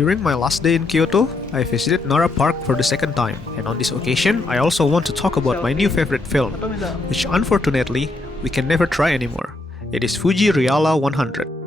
During my last day in Kyoto, I visited Nara Park for the second time, and on this occasion, I also want to talk about my new favorite film, which unfortunately, we can never try anymore. It is Fuji Reala 100.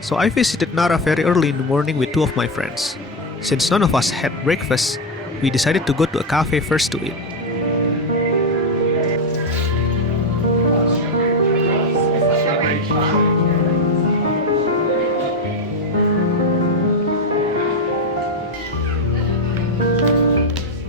So I visited Nara very early in the morning with two of my friends. Since none of us had breakfast, we decided to go to a cafe first to eat.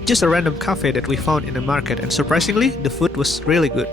Just a random cafe that we found in the market, and surprisingly, the food was really good.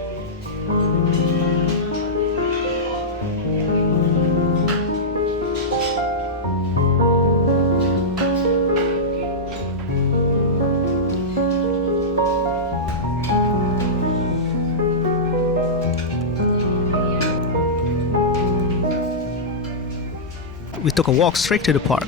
We took a walk straight to the park.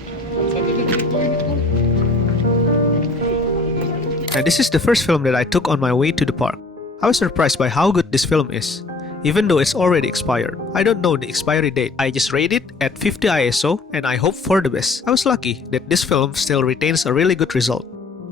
And this is the first film that I took on my way to the park. I was surprised by how good this film is. Even though it's already expired. I don't know the expiry date. I just rate it at 50 ISO and I hope for the best. I was lucky that this film still retains a really good result,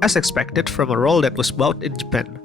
as expected from a roll that was bought in Japan.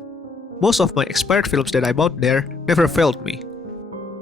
Most of my expired films that I bought there never failed me.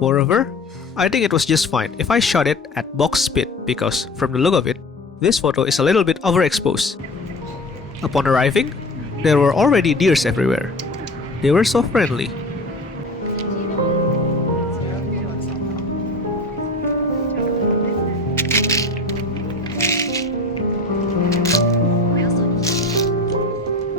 Moreover, I think it was just fine if I shot it at box speed because, from the look of it, this photo is a little bit overexposed. Upon arriving, there were already deers everywhere. They were so friendly.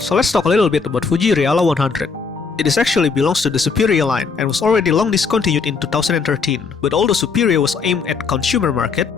So let's talk a little bit about Fuji Reala 100. It actually belongs to the Superior line and was already long discontinued in 2013. But although Superior was aimed at consumer market,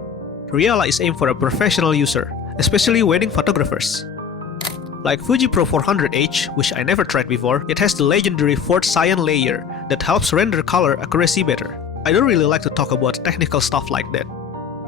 Reala is aimed for a professional user, especially wedding photographers. Like Fuji Pro 400H, which I never tried before, it has the legendary 4th cyan layer that helps render color accuracy better. I don't really like to talk about technical stuff like that.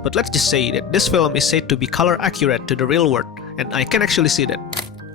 But let's just say that this film is said to be color accurate to the real world, and I can actually see that.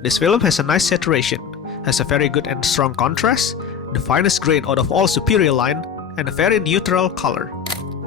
This film has a nice saturation, has a very good and strong contrast, the finest grain out of all Superior line, and a very neutral color.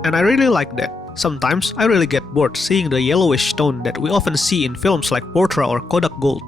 And I really like that. Sometimes I really get bored seeing the yellowish tone that we often see in films like Portra or Kodak Gold.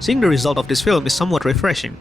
Seeing the result of this film is somewhat refreshing.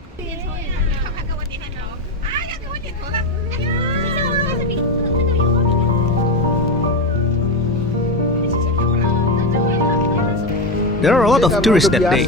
There are a lot of tourists that day,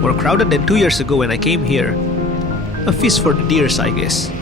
more crowded than 2 years ago when I came here. A feast for the deers, I guess.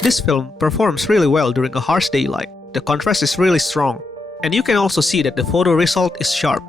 This film performs really well during a harsh daylight. The contrast is really strong, and you can also see that the photo result is sharp.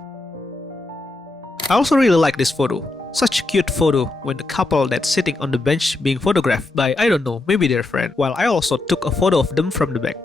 I also really like this photo. Such a cute photo when the couple that's sitting on the bench being photographed by, I don't know, maybe their friend, while I also took a photo of them from the back.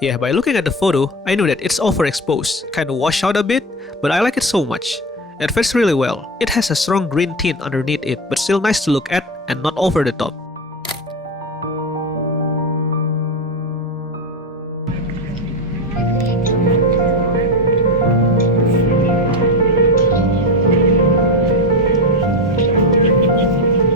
Yeah, by looking at the photo, I know that it's overexposed, kinda washed out a bit, but I like it so much. It fits really well. It has a strong green tint underneath it, but still nice to look at and not over the top.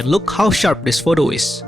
And look how sharp this photo is.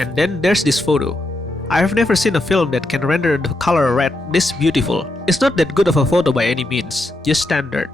And then there's this photo. I have never seen a film that can render the color red this beautiful. It's not that good of a photo by any means, just standard.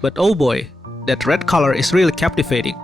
But oh boy, that red color is really captivating.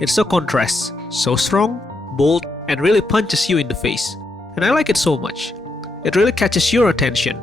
It's so contrast, so strong, bold, and really punches you in the face. And I like it so much. It really catches your attention.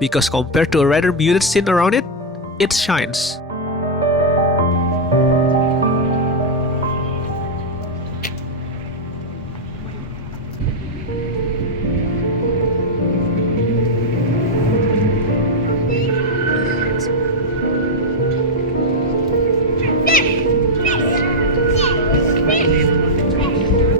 Because compared to a rather muted scene around it, it shines.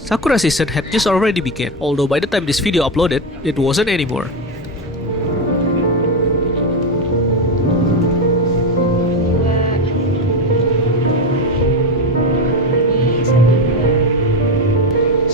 Sakura season had just already begun, although by the time this video uploaded, it wasn't anymore.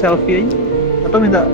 Selfie aja atau minta?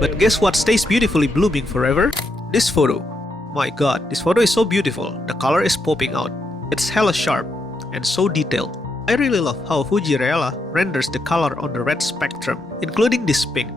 But guess what stays beautifully blooming forever? This photo. My god, this photo is so beautiful. The color is popping out. It's hella sharp and so detailed. I really love how Fuji Reala renders the color on the red spectrum, including this pink.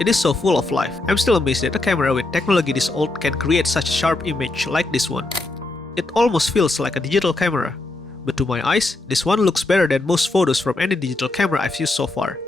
It is so full of life. I'm still amazed that a camera with technology this old can create such a sharp image like this one. It almost feels like a digital camera. But to my eyes, this one looks better than most photos from any digital camera I've used so far.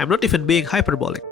I'm not even being hyperbolic.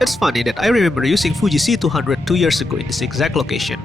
It's funny that I remember using Fuji C200 2 years ago in this exact location.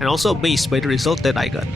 And also amazed by the result that I got.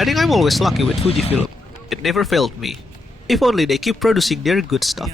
I think I'm always lucky with Fujifilm. It never failed me. If only they keep producing their good stuff.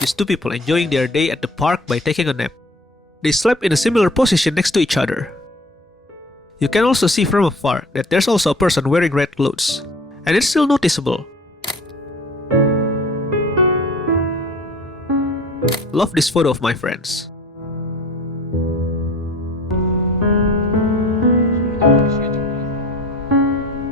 These two people enjoying their day at the park by taking a nap. They slept in a similar position next to each other. You can also see from afar that there's also a person wearing red clothes, and it's still noticeable. Love this photo of my friends.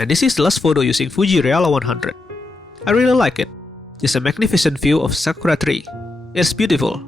And this is the last photo using Fuji Reala 100. I really like it. Just a magnificent view of Sakura tree. It's beautiful.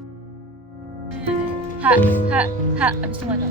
Abis itu mana?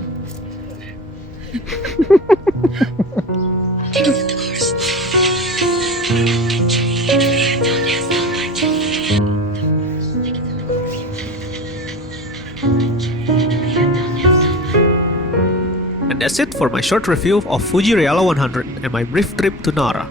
And that's it for my short review of Fuji Reala 100 and my brief trip to Nara.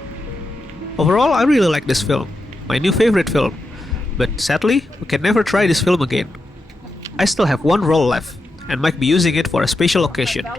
Overall, I really like this film, my new favorite film, but sadly, we can never try this film again. I still have one roll left, and might be using it for a special occasion.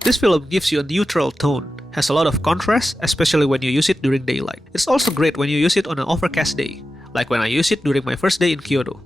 This film gives you a neutral tone, has a lot of contrast, especially when you use it during daylight. It's also great when you use it on an overcast day, like when I use it during my first day in Kyoto.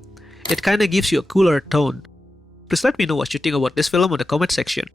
It kinda gives you a cooler tone. Please let me know what you think about this film on the comment section.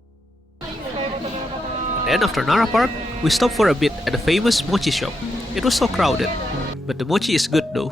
Then after Nara Park, we stopped for a bit at the famous mochi shop. It was so crowded, but the mochi is good though.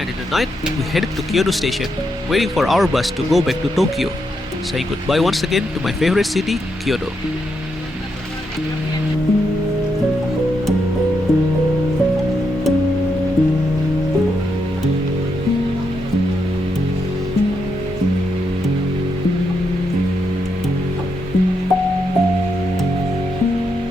And in the night, we headed to Kyoto Station, waiting for our bus to go back to Tokyo, saying goodbye once again to my favorite city, Kyoto.